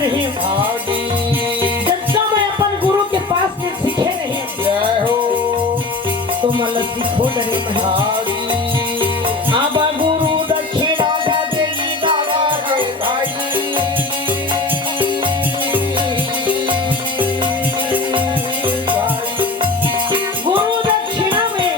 नहीं जब तक मैं अपन गुरु के पास में सीखे नहीं जय हो तो मतलब सीखो डरे अब गुरु दक्षिणा का देगी दादा गुरु दक्षिणा में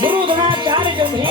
गुरु द्रोणाचार्य जो भी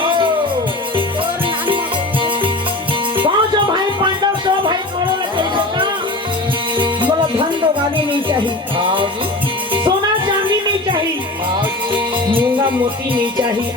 पांचों भाई पांडव 100 भाई कौरव बोलो धन दो गाली नहीं चाहिए सोना चांदी नहीं चाहिए मूंगा मोती नहीं चाहिए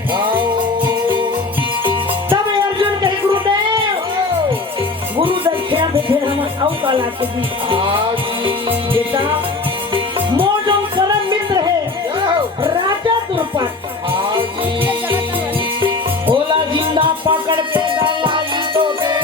तब अर्जुन कहे गुरुदेव गुरु दक्षिणा पे फिर हम अवकाला के दी बेटा मोजो परम मित्र है राजा द्रुपद ओला जिंदा पकड़ के गलाई तो दे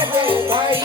भाई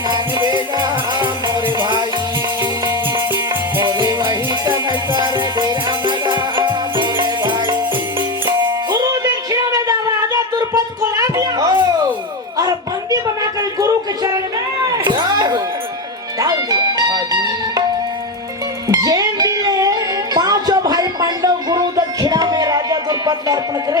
अर्पण करे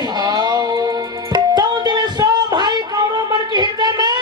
तो दिल 100 भाई कौरव मन के हृदय में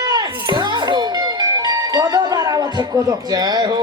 कोदो दारावत है कोदो जय हो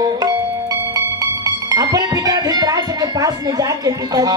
अपने पिता धृतराष्ट्र के पास में जाके पिताजी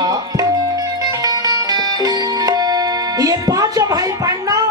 ये पांचों भाई पांडव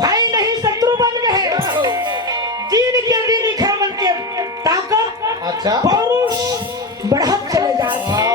भाई नहीं शत्रु बन गए दिन के दिन निखर बन के ताकत अच्छा पौरुष बढ़त चले जा रहे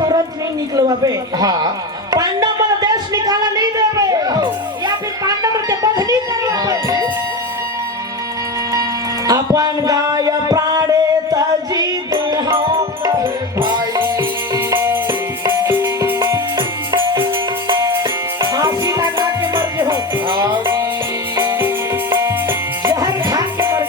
तुरंत नहीं निकलो बे पांडव पर देश निकाला नहीं देवे या फिर पांडव के बध नहीं करवे अपन गाय प्राणे तजी देहा भाई फांसी लगा के मर हो जहर खा के मर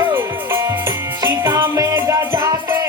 हो सीता में गजा के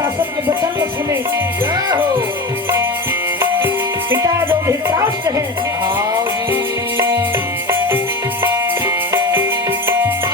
शासन के वचन में सुने पिता जो धृतराष्ट्र है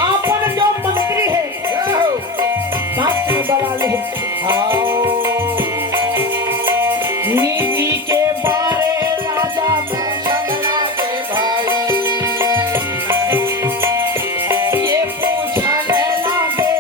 आपन जो मंत्री है बात में बड़ा ले नीति के बारे राजा पूछने लगे भाई ये पूछने लगे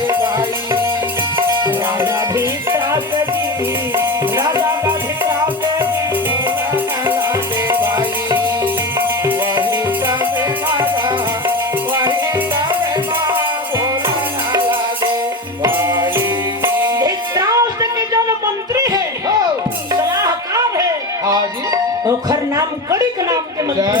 ओखर नाम कड़िक नाम के मंत्री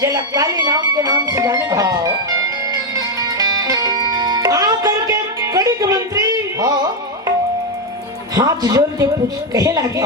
जलकाली नाम के नाम से जाने आकर के कड़िक मंत्री हाथ जोड़ के पूछ कहे लगे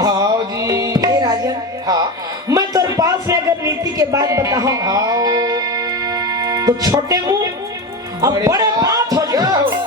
हे राजन मैं तेरे पास से अगर नीति के बात बताऊं तो छोटे मुंह अब बड़े बात हो जाए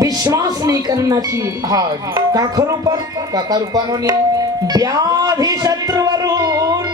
विश्वास नहीं करना चाहिए काखरों पर काकारूपानोनी व्याधि शत्रुवरु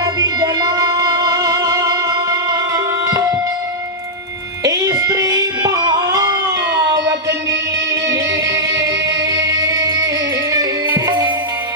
नदी जला स्त्री पावकनी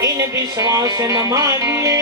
इन विश्वास न मानिए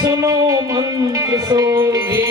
सुनो मंत्र सोगे।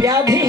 व्याधि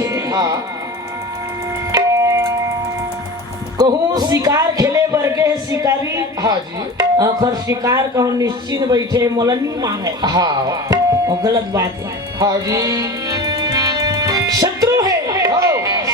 कहूँ शिकार खेले वर्गे शिकारी। हाँ जी। आखिर शिकार कहूँ निश्चित बैठे मोलनी मांगे। हाँ वो गलत बात है। हाँ जी। शत्रु है,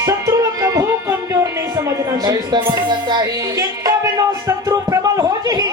शत्रु कभू कमजोर नहीं समझना चाहिए। नहीं समझना चाहिए। कितना बिनो शत्रु प्रबल हो जाए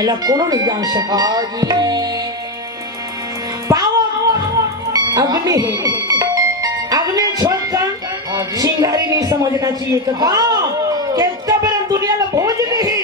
एला कोनो नहीं जान सकता। हाँ जी। पावर अग्नि है, अग्नि छोड़कर चिंगारी नहीं समझना चाहिए। कितना बिना दुनिया में भोज नहीं,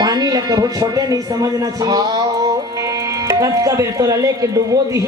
पानी ला कभू छोटे नहीं समझना चाहिए। कत का बेर तोरा लेके डुबो दी।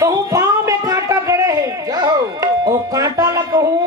कहूँ पाँव में कांटा गड़े है और कांटा ला कहूँ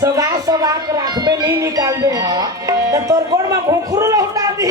सगा सगा कर राखबे नहीं निकाल दे तो तोर गोड़ में घुखरू ला उठा दी।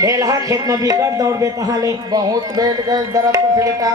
ढेलहा खेत में बिगड़ दौड़बे तहाँ ले। बहुत बैठ कर दर्द से बेटा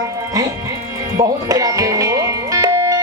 बहुत गिराते हो।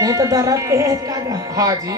नहीं तो दर्द के है काका। हाँ जी।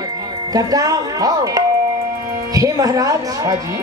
काका हाँ। हे महाराज। हाँ जी।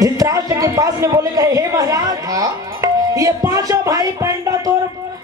धृतराष्ट्र के पास में बोले कहे हे महाराज। हाँ। ये पांचों भाई पांडव तोर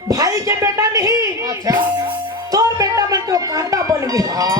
भाई के बेटा नहीं। अच्छा। तोर बेटा में तो कांटा बन गया। हाँ।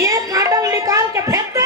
ये कांटा निकाल के फेंक दे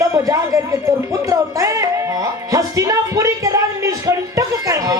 तब जा करके तोर पुत्र होता है। हाँ। हस्तिनापुरी के राज निष्कंटक कर दे।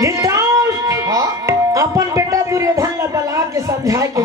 धृतराष्ट्र अपन बेटा दुर्योधन ला बला के समझाए के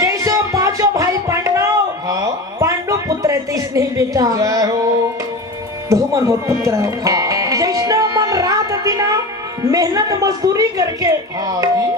जैसे वो पांचों भाई पांडु पुत्र है तीस नहीं बेटा धूमन हो पुत्र जैसे मन रात दिन मेहनत मजदूरी करके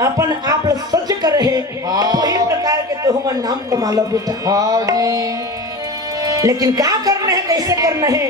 अपन आप सच कर रहे वही प्रकार के धूमन नाम कमा लो बेटा। लेकिन क्या करना है कैसे करना है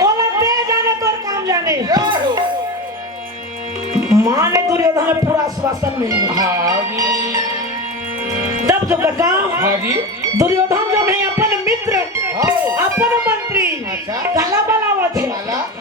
बोला दे जाने तो काम जाने। माँ ने दुर्योधन पूरा आश्वासन मिल गया। तब जो कहा दुर्योधन जो नहीं अपन मित्र अपन मंत्री काला बलावत है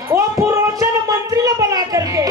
वो पुरोचन मंत्री ने बना करके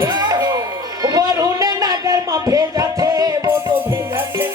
वरुण नगर में भेजा थे। वो तो भेजा थे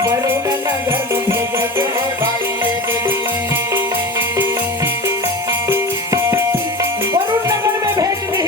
वरुण नगर में भेजा थे वरुण नगर में भेज दी।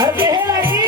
और कहेला कि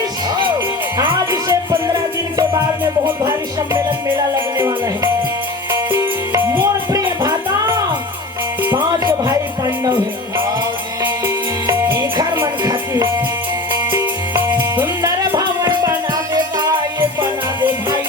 आज से 15 दिन के बाद में बहुत भारी सम्मेलन मेला लगने वाला है। मोर प्रिय भाता 5 भाई पांडव है घर मन खाती सुंदर भवन बना दे भाई बना दे भाई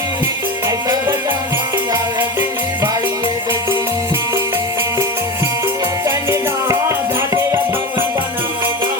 ऐसा बजा भाई कन्या जाते भवन बनाएगा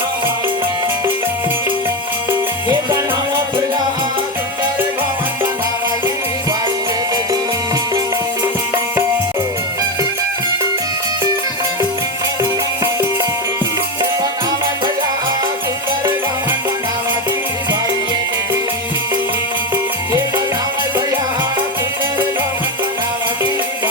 ये बनावा पूरा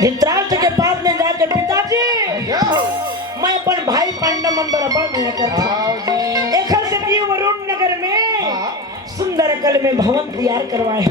धृतराष्ट्र के पास में जाकर पिताजी मैं अपन भाई पांडव मंदिर अपन करता एक से वरुण नगर में सुंदर कल में भवन तैयार करवाए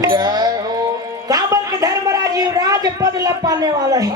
काबर के धर्मराज राज पद ला पाने वाला है।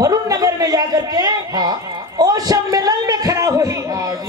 वरुण नगर में जाकर के और सम्मेलन में खड़ा हुई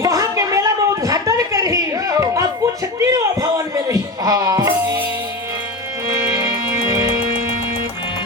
वहाँ के मेला में उद्घाटन करी और कुछ दिन भवन में रही।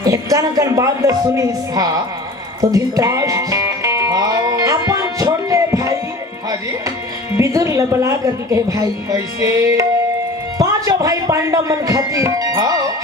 एक कन बात न सुनी तो धृतराष्ट्र अपन छोटे भाई विदुर लबला करके कहे भाई कैसे 5 भाई पांडव मन खाती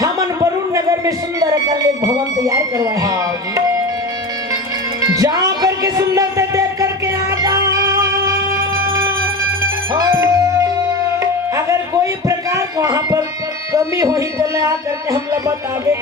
हमन वरुण नगर में सुंदर कर एक भवन तैयार करवाए जा करके सुंदरता देख करके आजा। अगर कोई प्रकार को वहाँ पर कमी हुई तो ले आकर के हम लोग बतावे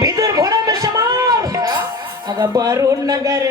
विदुर घोड़ा में सवार अगर वरुण नगर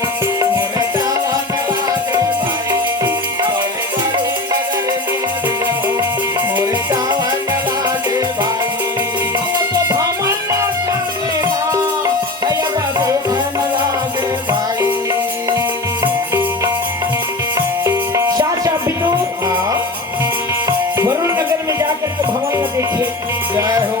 देखिए जय हो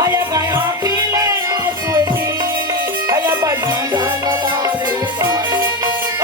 हया गाया की ले आंसुएती हया बजी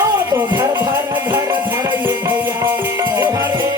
ओ तो धर ये भैया ओ हरे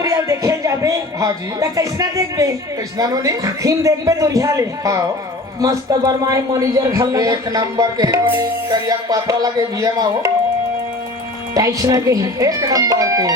हाँ जी त कैसना देखबे कृष्णा नोनी हिम देखबे दुरिया ले हाँ मस्त बरमाई मैनेजर घल लगा एक नंबर के नोनी करिया पात्रा लगे भीए मा हो टाइस लगे एक नंबर के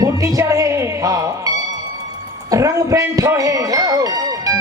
फुटी चढ़े हाँ रंग पेंट हो है जय हो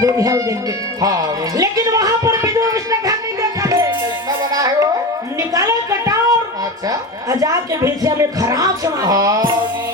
दुरिया देखबे हाँ लेकिन वहां पर विदुर कृष्ण घर नहीं देखा है कृष्णा बना है वो निकाले कटोर अच्छा अजाब के भेजिया में खराच मार हाँ जी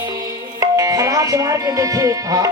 खराच मार के देखे हाँ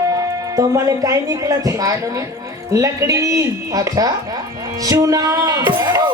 तो मले काई निकला थे काय नोनी लकड़ी अच्छा चूना जय हो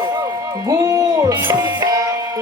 गुड़ अच्छा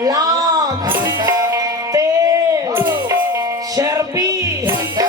लाख अच्छा तेल चर्बी अच्छा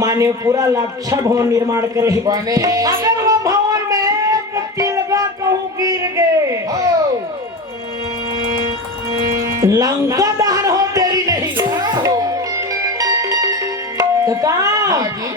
माने पूरा लाक्षा भवन निर्माण करे बने अगर वो भवन में एक तिलका कहूँ गिर गए हो लंका दहन हो तेरी नहीं जय हो तो का हाँ जी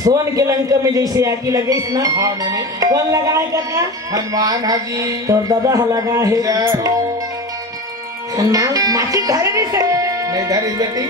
सोन के लंका में जैसे आगी लगे ना हाँ नोनी कौन लगाए क्या हनुमान हाजी तो दादा लगा है जय हो हनुमान माची घरे नहीं से नहीं धरी बेटी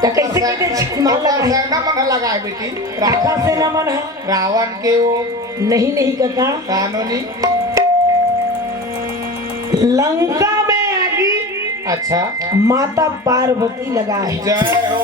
तो कैसे कहते मार लगा है सेना मन लगा है बेटी राखा से न मन है रावण के वो नहीं काका कानूनी लंका में आगी अच्छा माता पार्वती लगा है जय हो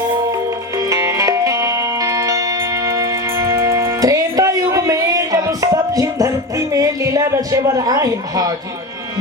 त्रेता युग में जब सब जीव धरती में लीला रचे बर आए हाँ जी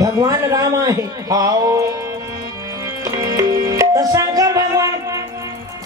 भगवान राम आए हाओ तो शंकर भगवान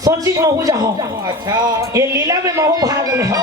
सोची महू जाओ अच्छा ये लीला में महू भाग में है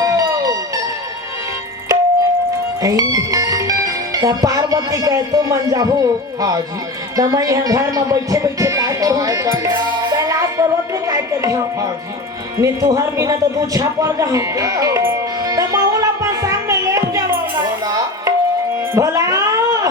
तो पार्वती कहे तो मन जाहू हाँ जी तो मैं यहाँ घर में बैठे बैठे काय करूँ काय करिया? कैलाश पर्वत में काय करी हूँ हाँ जी मैं तुहर बिना तो तू छापर जाऊँ जय हो तो माहौल अपन संग में ले जाओ तोला भोला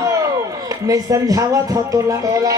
हो मैं समझावत हो तोला तोला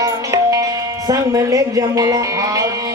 संग में ले जा मोला हाँ जी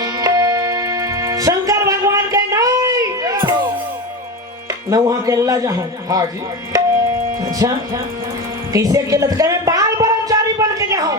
शंकर भगवान के नहीं जय हो मैं वहाँ के अल्लाह जाऊँ हाँ जी अच्छा कैसे केलत करे बाल ब्रह्मचारी बन के जाओ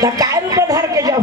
तो काय रूप धर के जाओ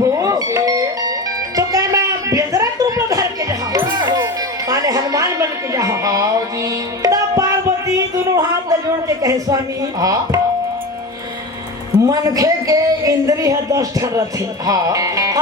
तो कह मैं बेदरत रूप धर के जाओ जय हो माने हनुमान बन के जाओ हाँ जी तब पार्वती दोनों हाथ जोड़ के कहे स्वामी हाँ मनखे के इंद्री है 10 ठन रथे हाँ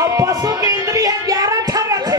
और पशु के इंद्री है 11 ठन रथे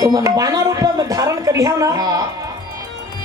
तो मन 12 रूप में धारण करिया ना हाँ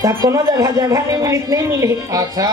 ता कोनो जगह नहीं मिली अच्छा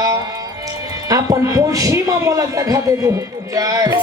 अपन पूछी में मोला जगह दे दो जय हो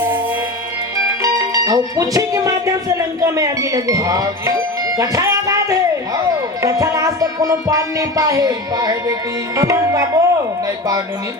और पूछी के माध्यम से लंका में आगे लगे हाँ जी कथा आबाद है हाँ कथा आज तक कोनो पार नहीं पाए नहीं पाए बेटी अमन बाबू नहीं पावन नूनी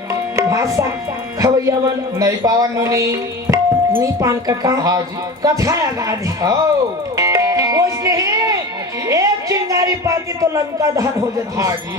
भाषा खवैया वाला नहीं पावन नूनी नहीं पान कका हाँ जी कथा आबाद है हो कुछ नहीं एक चिंगारी पाती तो लंका दहन हो जाती हाँ जी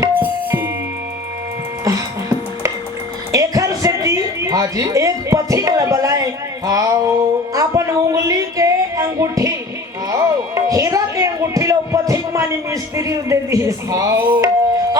एक हर सिद्धि हाँ जी एक पथिक बलाए हाओ अपन उंगली के अंगूठी हाओ हीरा के अंगूठी लो पथिक मानी मिस्त्री दे दी हाओ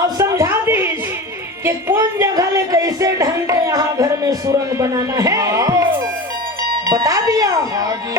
अब समझा दी कि कौन जगह ले कैसे ढंग के यहाँ घर में सुरंग बनाना है हाओ बता दिया हाँ जी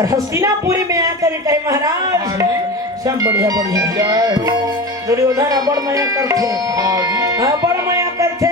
और हस्तिनापुरी में आकर कहे हाँ महाराज जी सब बढ़िया बढ़िया जय हो दुर्योधन अबड़ माया करते हाँ जी अबड़ माया करते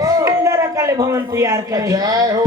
सुंदर अकल भवन तैयार करे जय हो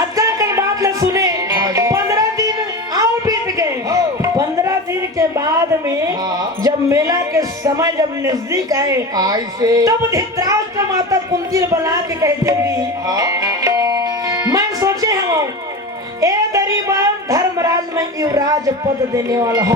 अच्छा कल बात ले सुने हाँ जी। 15 दिन और बीत गए हो 15 दिन के बाद में हाँ। जब मेला के समय जब नजदीक आए आई से तब धृतराष्ट्र माता कुंती बना के कहते भी हाँ मैं सोचे के हम ए दरीबान धर्मराज में युवराज पद देने वाला है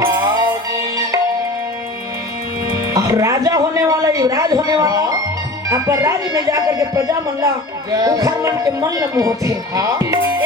और राजा होने वाला युवराज होने वाला पर राज्य में जाकर के प्रजा मनला उखर मन के मन ल मोह थे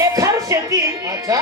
एक हर से थी अच्छा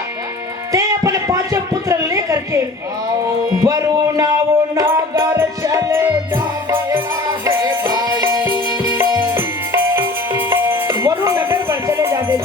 ते अपने पांचों पुत्र लेकर के वरुणा वो नागर चले वरुण नगर पर चले जाते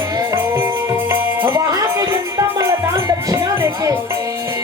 वहां के जनता मन दान दक्षिणा देके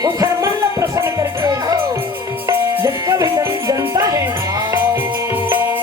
उखर मन ल प्रसन्न करके जब कभी जनता है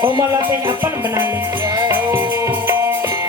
वो मला पे अपन बना ले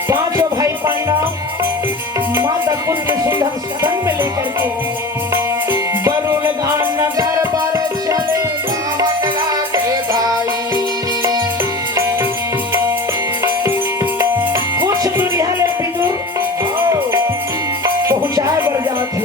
पांचों भाई पांडव माता कुंज के सुंदर संग में लेकर के वरुण गान नगर पर चले कुछ दूरी है विदुर पहुंचाए बर जाते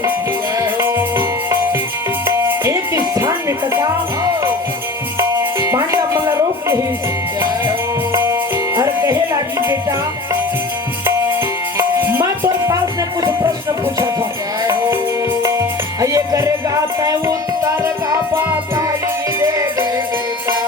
एक स्थान में कथा पांडव मला रोक नहीं और कहे लगी बेटा मैं तो पास में कुछ प्रश्न पूछा था ये करेगा तय उत्तर का पाता ही दे देगा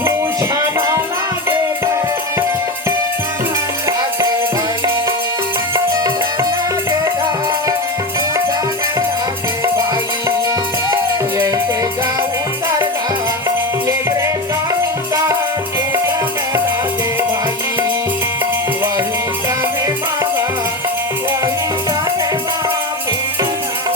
पूछा ना लगेगा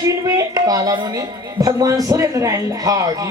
चिन्हवे काला रोनी भगवान सूर्य नारायण हाँ जी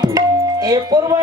ए पूर्व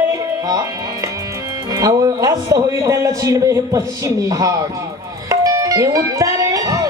हाँ और अस्त होई तल चिन्हवे है पश्चिमी हाँ जी ये उत्तर है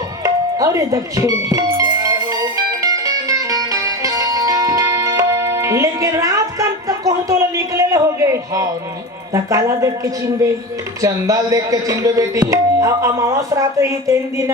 और ये दक्षिण है लेकिन रात का तक कहूं तो निकले हो गए हाँ रोनी ता काला देख के चिन्हवे चंदाल देख के चिन्हवे बेटी अमावस रात ही 3 दिन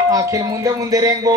आखिर मुंदे मुंदे रेंगो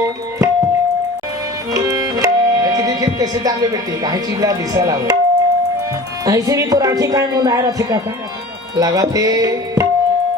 देखिए कैसे जान में बेटी काहे चिल्ला दिशा लागो ऐसे भी तो राखी काहे मुंदाए रथे काका लगा थे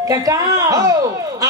काका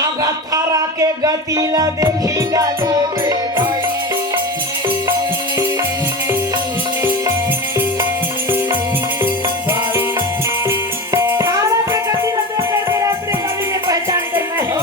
आगा तारा के गति ला देखी गालो भाई तारा के गति ला देख करके रात्रि काल में पहचान करना है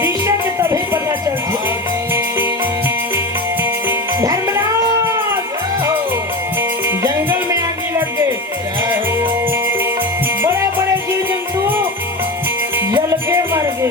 दिशा के तभी पता चलती है जंगल में आगे लग गए बड़े बड़े जीव जंतु जल के मर गए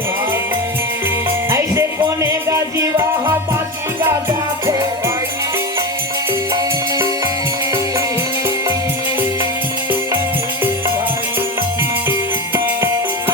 ऐसे कोने का जीवा बासी का जाते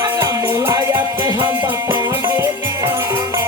आगा मोलाया ते हम बता दे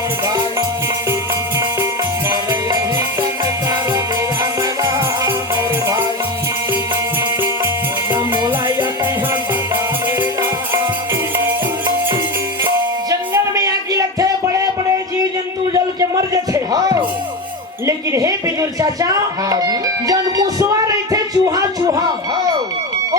लेकिन हे बिदुर चाचा हाँ जी जन मुसवा रहे थे चूहा चूहा हाँ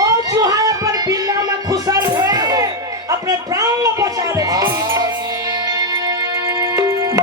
ओ चूहा पर बिल्ला में खुशल हुए अपने प्राण को बचा ले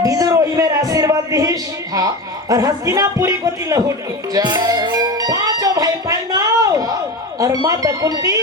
बिदुर वही मेरा आशीर्वाद दीश हाँ और हस्तिनापुरी गोती लहुट जय हो पांचों भाई पांडव और माता कुंती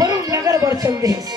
वरुण नगर पर चल दीश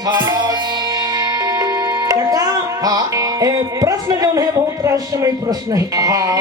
काका हाँ ए प्रश्न जो है बहुत रहस्यमय प्रश्न है हाँ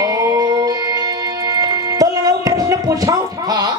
तो लगाओ प्रश्न पूछाओ हाँ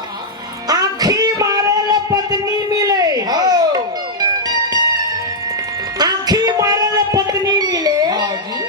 आखी मारे ले पत्नी मिले आखी मारे ले पत्नी मिले हाँ जी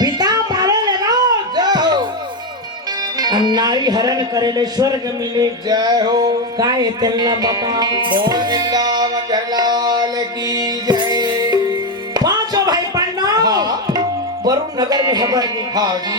पिता मारे ले राज जय हो नारी हरण करे ले स्वर्ग मिले जय हो काय तेलना बाबा बोल वृंदावन लाल की जय पांचों भाई पांडव वरुण नगर में खबर दी हाँ जी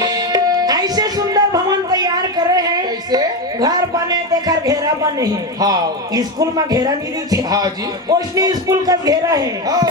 ऐसे सुंदर भवन तैयार करे हैं कैसे घर बने देखकर घेरा बने हैं हाँ स्कूल में घेरा नहीं थे हाँ जी उसने स्कूल का घेरा है हाँ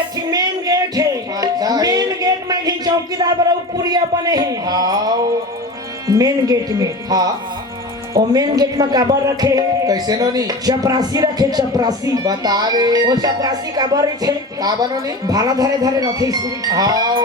एक मेन गेट है अच्छा है। मेन गेट में ही चौकीदार बड़ा पुरिया बने हैं हाँ मेन गेट में हाँ और मेन गेट में काबर रखे कैसे नोनी चपरासी रखे चपरासी बतावे वो चपरासी काबर थे का बनोनी भाला धरे धरे रखे हां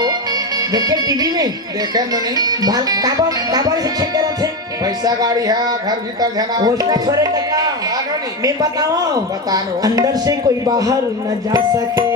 देखे टीवी में देखे नोनी भाल काबर काबर से छेके रखे पैसा गाड़ी है घर भीतर जाना ओसना छोरे तका नोनी मैं बताओ बतानो अंदर से कोई बाहर न जा सके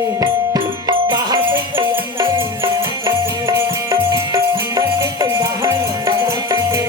बाहर से कोई अंदर से कोई बाहर न जा सके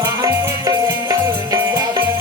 बाहर से कोई अंदर न जा सके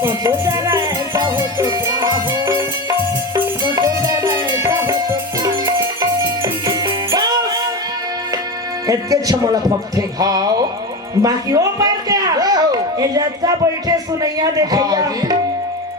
सोचो जरा ऐसा हो तो क्या हो सोचो जरा ऐसा हो तो क्या इतने छमला फपथे हां बाकी वो पार क्या ये जत्ता बैठे सुनैया देखैया हां जी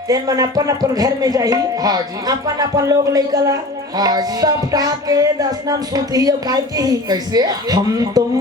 तेन मन अपन अपन घर में जाही हां जी अपन अपन लोग लेकला हां जी सब टाके दसनम सुती हो काय की ही कैसे हम तुम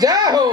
जय हो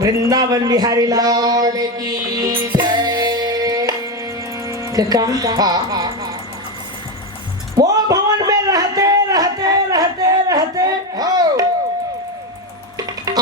वृंदावन बिहारी लाल लाल की जय का हां वो भवन में रहते रहते रहते रहते हां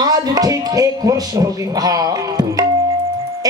आज ठीक 1 वर्ष हो गए हां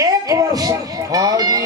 1 वर्ष हां जी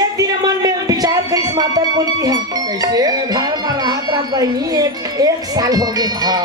एक दिन मन में विचार करिस माता कुंती है कैसे घर में रात बनी एक साल हो गए हां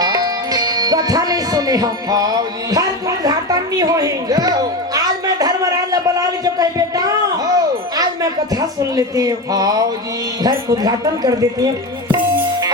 कथा नहीं सुने हम हां जी घर का उद्घाटन नहीं होए जय हो आज मैं धर्मराज ने बुला ली जो कहे बेटा हां आज मैं कथा सुन लेते हैं हां जी घर का उद्घाटन कर देते हैं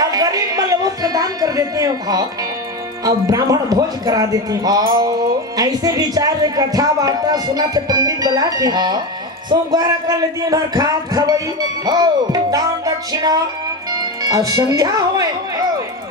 और गरीब को प्रदान कर देते हैं हां अब ब्राह्मण भोज करा देते हैं हां ऐसे विचार रे कथा वार्ता सुना थे पंडित बुला के हां सोमवार कर लेती है भर खात खवई हो दान दक्षिणा और संध्या होए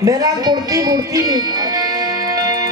मेरा मूर्ति मूर्ति में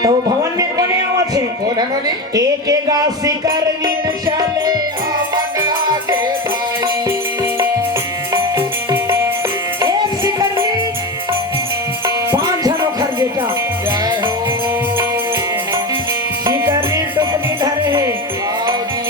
तो भवन में कोने आवत है कौन है नोनी एक गासी कर वीन चले आमना के भाई एक सिकरनी 5 जनों खर बेटा जय हो सिकरनी टुकनी धरे है हां जी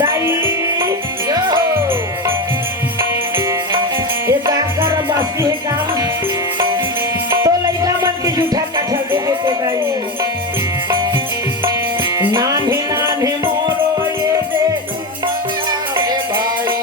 दाई जय हो एक आकर बासी है काम तो लइका मन की जूठा कठा दे देते दाई नान्हे नान्हे मोरो ये दे के भाई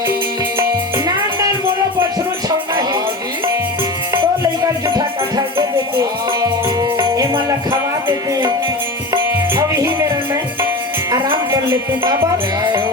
नान नान मोरो बछरू छौना है हां जी तो लइका जूठा कठा दे देते ये मला खवा देते हैं अब यही मेरे में आराम कर लेते हैं बाबा जय हो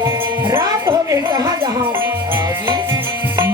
रात हो गई कहाँ जहाँ हां जी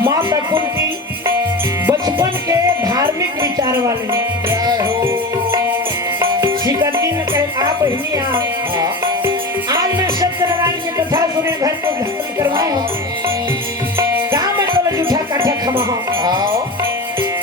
माता कुंती बचपन के धार्मिक विचार वाले जय हो सिकंदी ने कहे आप बहनी आप हां आज मैं सत्यनारायण की कथा सुने घर को घर करवाए हूँ कहाँ मैं कल जूठा काठा खमा हूँ आओ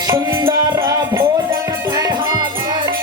सुंदर भोजन पाए हाथ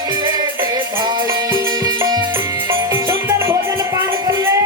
के भाई सुंदर भोजन पान कर ले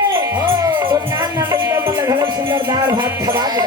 तो नान ना लइका मन घर सुंदर दाल भात खवा दे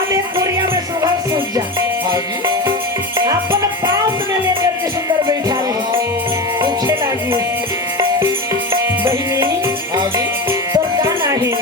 अब एक कुड़िया में सुबह सूझ जा हां जी अपन पास में लेकर के सुंदर बैठा रहे पूछे लगी बहिनी हां जी तो का नहीं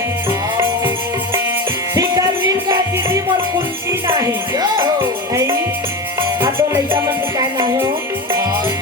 सिकरनी का दीदी मोर कुंती नहीं जय हो आई आ तो लइका मन के का नहीं हो हां जी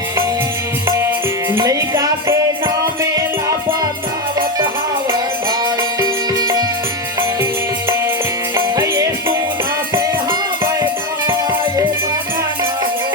लइका के नामे लापतावत हावे भाई ये सुना से हावे ये बनाना हो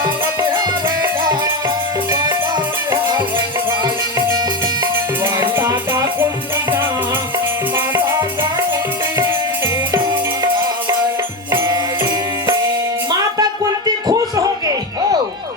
आवत हवेगा आवत भाई माता का कुंती का माता का माता कुंती खुश हो गई हो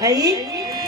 आई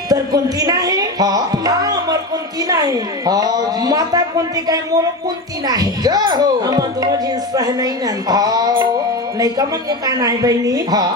तर कुंती ना है हां हाँ मोर कुंती ना है हां जी माता कुंती का मोर कुंती ना है जय हो हम दोनों जिन्स सह नहीं ना आओ लइका मन के का नहीं बहनी हां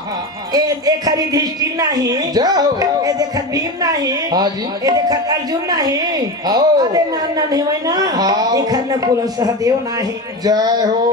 ए देखरी दृष्टि नहीं जय हो ए देखत भीम नहीं हां जी ए देखत अर्जुन नहीं आओ अरे नान ना नहीं होय ना हाँ। देखत न कुल सहदेव नहीं जय हो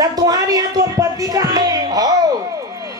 तब तुम्हारे यहाँ तो पति कहाँ है आओ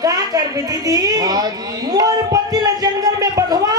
का कर बे दीदी हाँ जी। मोर पति ला जंगल में बघवा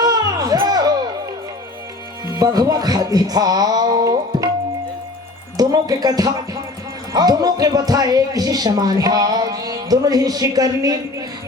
जय हो बघवा खा दी आओ दोनों के कथा दोनों के बथा एक ही समान है। हाँ जी। दोनों ही शिकरनी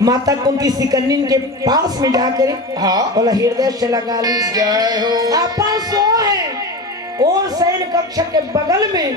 माता कुंती शिकरनी के पास में जाकर बोला हृदय से लगा ली। जय हो। अपन सो है और सैन कक्ष के बगल में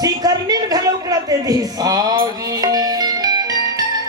शिकरनी घलौकड़ा दे दी। हाँ जी।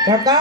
काका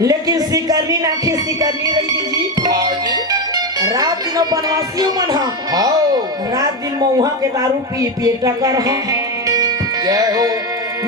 लेकिन शिकरनी आखिर शिकरनी रही जी। हाँ जी। रात दिन बनवासियों मन हाँ। रात दिन मऊहा के दारू पी पिए टकर जय हो।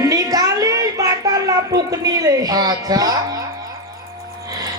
निकाली बाटा लाटुकनी रे। अच्छा।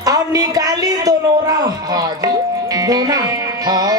और निकाली दोनोरा। हाँ जी। दोना। हाँ।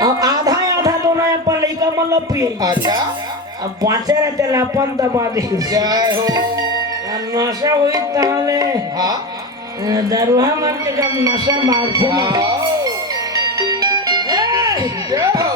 और आधा आधा दोना अपन लइका मन ल पिए। अच्छा। अब बाँचे रहते लापन दबा दे। जय हो। नशा हुई ताले। हाँ। दरुहा मन के जब नशा मारते जय हो।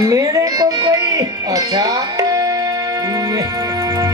मेरे को कोई अच्छा।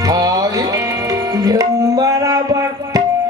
हाँ जी। बराबर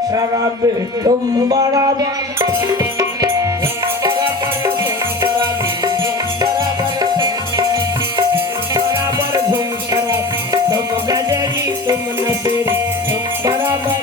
शराब तुम बराबर झूम शराब तुम गजरी तुम नशेरी तुम बराबर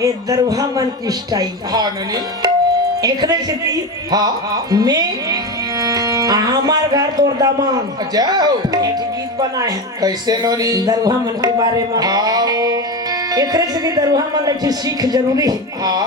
ये दरुहा मन की स्टाइल। हाँ ननी। एक से हाँ। मैं हमार घर तोड़ दामान जय हो। एक गीत बनाए हैं कैसे नोनी? दरुहा मन के बारे में। हाँ। एक से दरुहा मन की सीख जरूरी है। हाँ।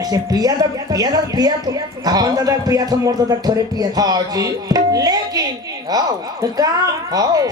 ऐसे पिया तो अपन दादा पिया तो मोर दादा थोड़े पिया था। हाँ जी। लेकिन हाँ। काम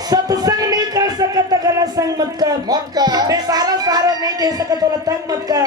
सत्संग नहीं कर सकत गलत संग मत कर। मत कर। बेसहारा सहारा नहीं दे सकत और तंग मत कर।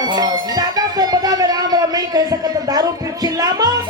दादा से बता दे राम राम नहीं कह सकत दारू पी चिल्ला मत।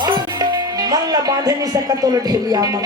मन ला बांधे नहीं सकत तो ढेलिया मत।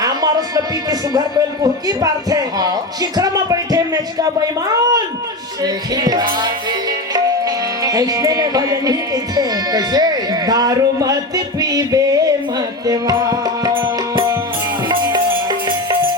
हमार उस पी के सुघर कोयल को की बात है। शिखर में बैठे मेच का बेईमान ऐसने में भजन ही कहते कैसे? दारू मत पीबे मतवा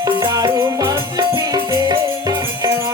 दारू मत पीबे मतवा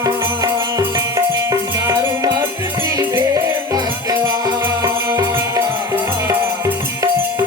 दारू मत पीबे मतवा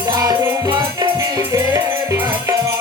दारू मत पीबे मतवा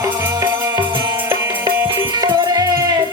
तोरे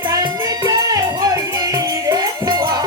तन के होई रे पुआ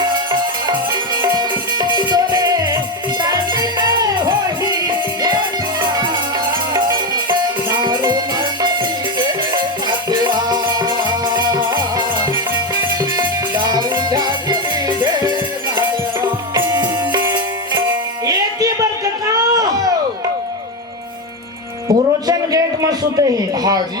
पुरोचन गेट में सुते हैं। हाँ जी।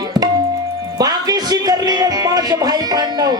बाकी शिकरनी और 5 भाई पांडव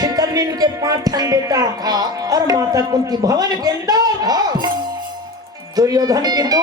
शिकरनी के 5 ठन बेटा और माता कुंती भवन के अंदर दुर्योधन के दो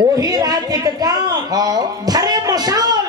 वही रात एक का धरे मशाल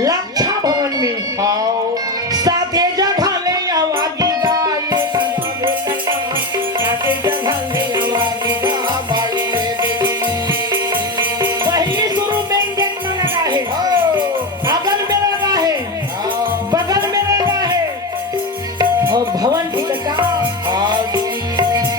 लक्षा भवन में साथे जगह ले आवागी गाये साथे जगह ले आवागी पहली शुरू में गेट में लगा है अगल में लगा है बगल में लगा है और भवन की लगा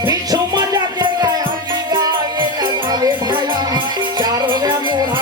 पीछू मजा के गाया गाये लगावे भाई चारों में मोड़ा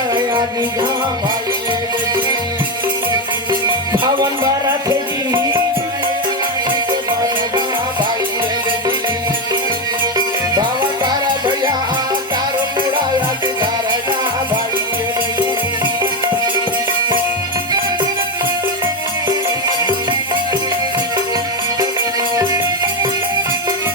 लगी घाम भाई